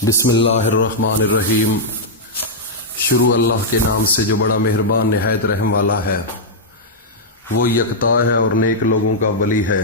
بسم اللہ الرحمن الرحیم۔ شروع اللہ کے نام سے جو بڑا مہربان نہایت رحم والا ہے۔ وہ یکتا ہے اور نیک لوگوں کا ولی ہے،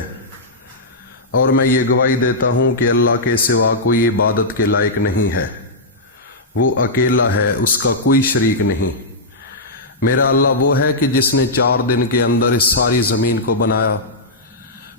اور میں یہ گواہی دیتا ہوں کہ اللہ کے سوا کوئی عبادت کے لائق نہیں ہے۔ وہ اکیلا ہے، اس کا کوئی شریک نہیں۔ میرا اللہ وہ ہے کہ جس نے 4 دن کے اندر اس ساری زمین کو بنایا،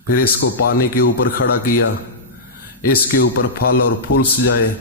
پھر اس کو پانی کے اوپر کھڑا کیا، اس کے اوپر پھل اور پھول سجائے،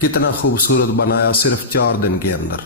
کتنا خوبصورت بنایا صرف 4 دن کے اندر۔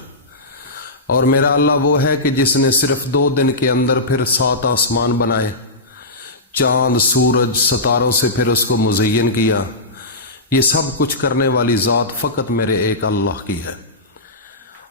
اور میرا اللہ وہ ہے کہ جس نے صرف 2 دن کے اندر پھر 7 آسمان بنائے، چاند سورج ستاروں سے پھر اس کو مزین کیا۔ یہ سب کچھ کرنے والی ذات فقط میرے ایک اللہ کی ہے۔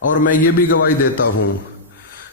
اور میں یہ بھی گواہی دیتا ہوں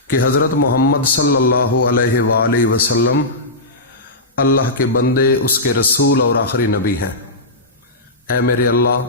کہ حضرت محمد صلی اللہ علیہ وآلہ وسلم اللہ کے بندے، اس کے رسول اور آخری نبی ہیں۔ اے میرے اللہ،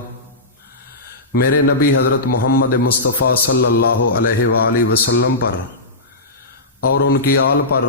میرے نبی حضرت محمد مصطفیٰ صلی اللہ علیہ وآلہ وسلم پر اور ان کی آل پر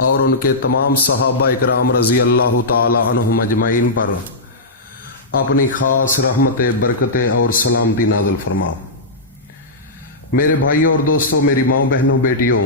اور ان کے تمام صحابہ اکرام رضی اللہ تعالی عنہم اجمعین پر اپنی خاص رحمتیں، برکتیں اور سلامتی نازل فرما۔ میرے بھائیوں اور دوستوں، میری ماؤں، بہنوں، بیٹیوں،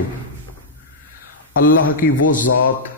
اللہ کی وہ ذات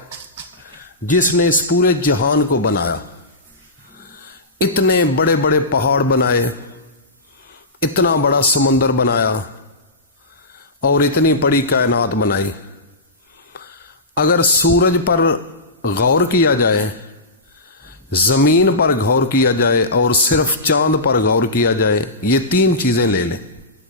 جس نے اس پورے جہان کو بنایا، اتنے بڑے بڑے پہاڑ بنائے، اتنا بڑا سمندر بنایا اور اتنی بڑی کائنات بنائی۔ اگر سورج پر غور کیا جائے، زمین پر غور کیا جائے اور صرف چاند پر غور کیا جائے، یہ 3 چیزیں لے لیں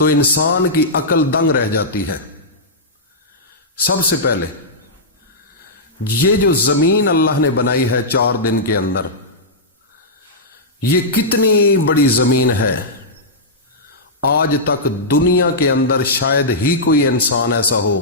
تو انسان کی عقل دنگ رہ جاتی ہے۔ سب سے پہلے یہ جو زمین اللہ نے بنائی ہے 4 دن کے اندر، یہ کتنی بڑی زمین ہے۔ آج تک دنیا کے اندر شاید ہی کوئی انسان ایسا ہو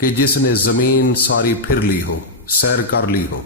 کہ جس نے زمین ساری پھر لی ہو، سیر کر لی ہو،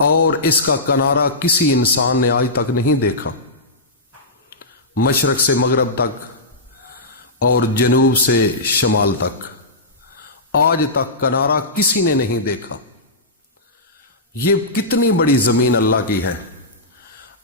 اور اس کا کنارہ کسی انسان نے آج تک نہیں دیکھا۔ مشرق سے مغرب تک اور جنوب سے شمال تک آج تک کنارہ کسی نے نہیں دیکھا۔ یہ کتنی بڑی زمین اللہ کی ہے۔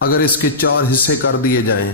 اگر اس کے 4 حصے کر دیے جائیں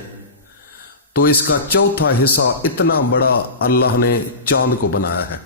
تو اس کا 4تھا حصہ اتنا بڑا اللہ نے چاند کو بنایا ہے۔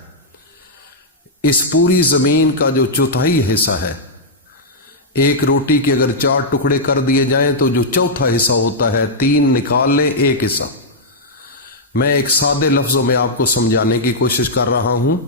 اس پوری زمین کا جو 4تھائی حصہ ہے، ایک روٹی کے اگر 4 ٹکڑے کر دیے جائیں تو جو 4تھا حصہ ہوتا ہے، 3 نکال لیں، 1 حصہ۔ میں ایک سادے لفظوں میں آپ کو سمجھانے کی کوشش کر رہا ہوں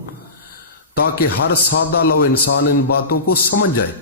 تاکہ ہر سادہ لو انسان ان باتوں کو سمجھ جائے۔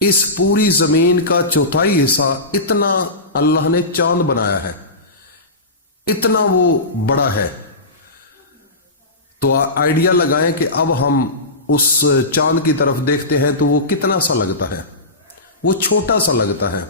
اس پوری زمین کا 4تھائی حصہ اتنا اللہ نے چاند بنایا ہے، اتنا وہ بڑا ہے۔ تو آئیڈیا لگائیں کہ اب ہم اس چاند کی طرف دیکھتے ہیں تو وہ کتنا سا لگتا ہے، وہ چھوٹا سا لگتا ہے،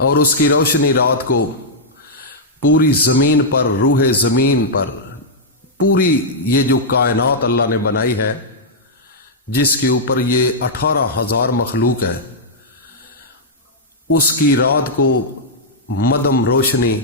اور اس کی روشنی رات کو پوری زمین پر، روح زمین پر، پوری یہ جو کائنات اللہ نے بنائی ہے، جس کے اوپر یہ 18,000 مخلوق ہے، اس کی رات کو مدم روشنی،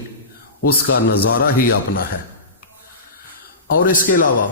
اس کا نظارہ ہی اپنا ہے۔ اور اس کے علاوہ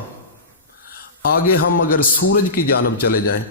آگے ہم اگر سورج کی جانب چلے جائیں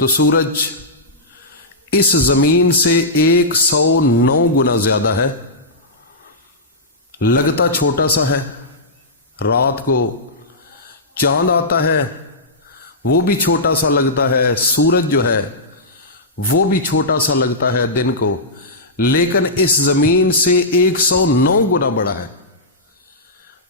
تو سورج اس زمین سے 109 گنا زیادہ ہے، لگتا چھوٹا سا ہے۔ رات کو چاند آتا ہے، وہ بھی چھوٹا سا لگتا ہے، سورج جو ہے وہ بھی چھوٹا سا لگتا ہے دن کو، لیکن اس زمین سے 109 گنا بڑا ہے۔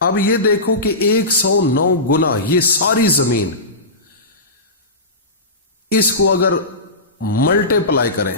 اب یہ دیکھو کہ 109 گنا یہ ساری زمین، اس کو اگر ملٹی پلائی کریں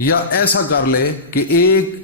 یا ایسا کر لیں کہ ایک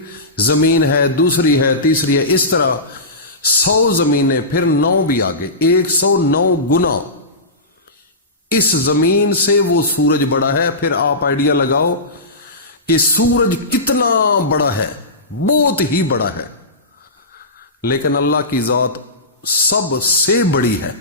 زمین ہے، دوسری ہے، تیسری ہے، اس طرح 100 زمینیں، پھر 9 بھی آگے، 109 گنا اس زمین سے وہ سورج بڑا ہے۔ پھر آپ آئیڈیا لگاؤ کہ سورج کتنا بڑا ہے، بہت ہی بڑا ہے، لیکن اللہ کی ذات سب سے بڑی ہے۔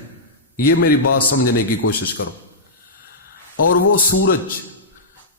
یہ میری بات سمجھنے کی کوشش کرو۔ اور وہ سورج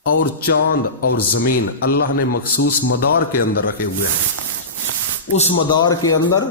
اور چاند اور زمین اللہ نے مخصوص مدار کے اندر رکھے ہوئے ہیں۔ اس مدار کے اندر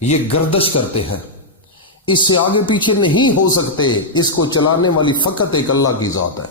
یہ گردش کرتے ہیں۔ اس سے آگے پیچھے نہیں ہو سکتے، اس کو چلانے والی فقط ایک اللہ کی ذات ہے۔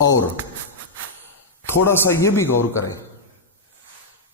اور تھوڑا سا یہ بھی غور کریں،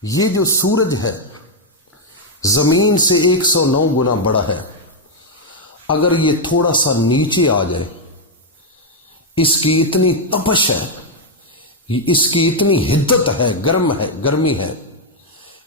یہ جو سورج ہے زمین سے 109 گنا بڑا ہے، اگر یہ تھوڑا سا نیچے آ جائے، اس کی اتنی تپش ہے، اس کی اتنی حدت ہے، گرمی ہے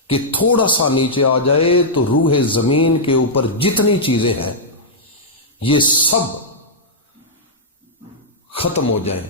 کہ تھوڑا سا نیچے آ جائے تو روح زمین کے اوپر جتنی چیزیں ہیں یہ سب ختم ہو جائیں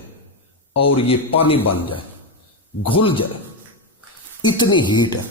اور یہ پانی بن جائے، گھل جائے، اتنی ہیٹ ہے۔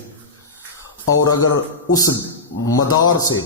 اور اگر اس مدار سے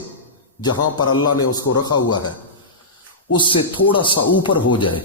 جہاں پر اللہ نے اس کو رکھا ہوا ہے اس سے تھوڑا سا اوپر ہو جائے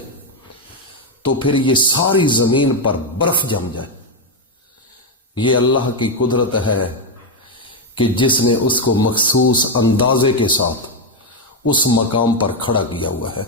تو پھر یہ ساری زمین پر برف جم جائے۔ یہ اللہ کی قدرت ہے کہ جس نے اس کو مخصوص اندازے کے ساتھ اس مقام پر کھڑا کیا ہوا ہے۔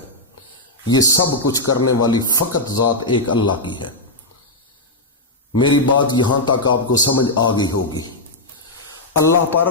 یہ سب کچھ کرنے والی فقط ذات ایک اللہ کی ہے۔ میری بات یہاں تک آپ کو سمجھ آ گئی ہوگی۔ اللہ پر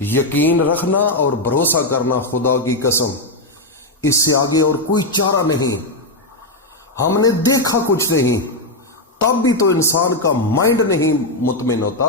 یقین رکھنا اور بھروسہ کرنا، خدا کی قسم اس سے آگے اور کوئی چارہ نہیں۔ ہم نے دیکھا کچھ نہیں، تب بھی تو انسان کا مائنڈ نہیں مطمئن ہوتا۔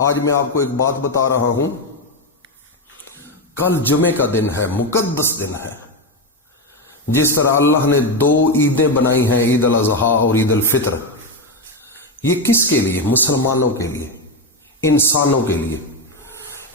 آج میں آپ کو ایک بات بتا رہا ہوں، کل جمعے کا دن ہے، مقدس دن ہے۔ جس طرح اللہ نے 2 عیدیں بنائی ہیں، عید الاضحیٰ اور عید الفطر، یہ کس کے لیے؟ مسلمانوں کے لیے، انسانوں کے لیے۔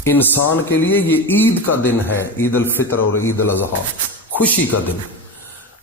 انسان کے لیے یہ عید کا دن ہے، عید الفطر اور عید الاضحیٰ، خوشی کا دن۔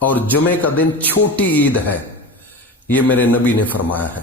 اور جمعے کا دن چھوٹی عید ہے، یہ میرے نبی نے فرمایا ہے۔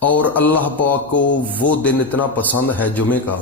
اور اللہ پاک کو وہ دن اتنا پسند ہے جمعے کا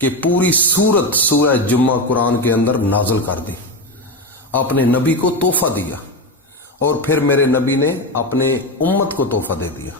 کہ پوری سورہ جمعہ قرآن کے اندر نازل کر دی، اپنے نبی کو تحفہ دیا، اور پھر میرے نبی نے اپنے امت کو تحفہ دے دیا۔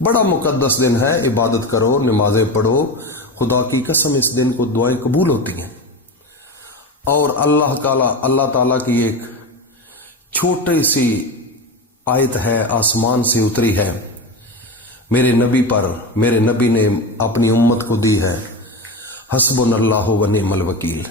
بڑا مقدس دن ہے، عبادت کرو، نمازیں پڑھو، خدا کی قسم اس دن کو دعائیں قبول ہوتی ہیں۔ اور اللہ تعالیٰ کی ایک چھوٹی سی آیت ہے، آسمان سے اتری ہے، میرے نبی پر، میرے نبی نے اپنی امت کو دی ہے، حسبنا اللہ و نعم الوکیل۔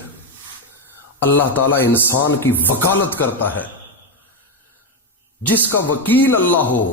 اللہ تعالیٰ انسان کی وکالت کرتا ہے، جس کا وکیل اللہ ہو،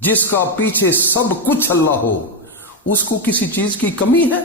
جس کا پیچھے سب کچھ اللہ ہو، اس کو کسی چیز کی کمی ہے؟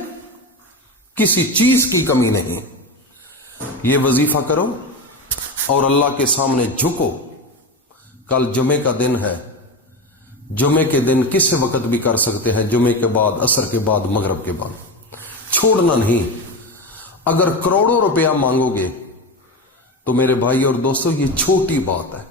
کسی چیز کی کمی نہیں۔ یہ وظیفہ کرو اور اللہ کے سامنے جھکو۔ کل جمعے کا دن ہے، جمعے کے دن کس وقت بھی کر سکتے ہیں، جمعے کے بعد، عصر کے بعد، مغرب کے بعد، چھوڑنا نہیں۔ اگر کروڑوں روپیہ مانگو گے تو میرے بھائی اور دوستو یہ چھوٹی بات ہے،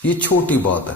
یہ چھوٹی بات ہے۔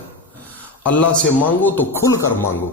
اللہ سے مانگو تو کھل کر مانگو،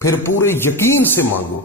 پھر پورے یقین سے مانگو۔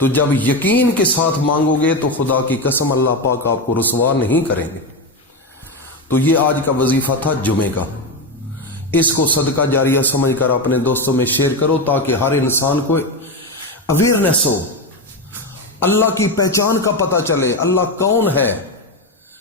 تو جب یقین کے ساتھ مانگو گے تو خدا کی قسم اللہ پاک آپ کو رسوا نہیں کریں گے۔ تو یہ آج کا وظیفہ تھا جمعے کا، اس کو صدقہ جاریہ سمجھ کر اپنے دوستوں میں شیئر کرو تاکہ ہر انسان کو اویئرنیس ہو، اللہ کی پہچان کا پتہ چلے، اللہ کون ہے،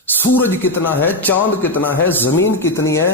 سورج کتنا ہے، چاند کتنا ہے، زمین کتنی ہے،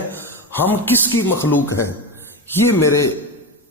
ہم کس کی مخلوق ہیں۔ یہ میرے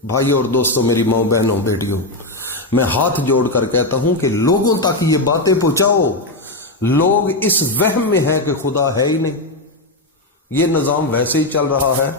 بھائیوں اور دوستوں، میری ماں، بہنوں، بیٹیوں، میں ہاتھ جوڑ کر کہتا ہوں کہ لوگوں تک یہ باتیں پہنچاؤ۔ لوگ اس وہم میں ہیں کہ خدا ہے ہی نہیں، یہ نظام ویسے ہی چل رہا ہے۔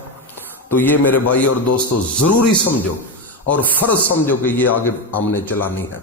تو یہ میرے بھائی اور دوستوں ضروری سمجھو اور فرض سمجھو کہ یہ آگے ہم نے چلانی ہے۔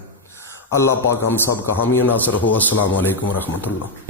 اللہ پاک ہم سب کا حامی و ناصر ہو۔ السلام علیکم ورحمۃ اللہ۔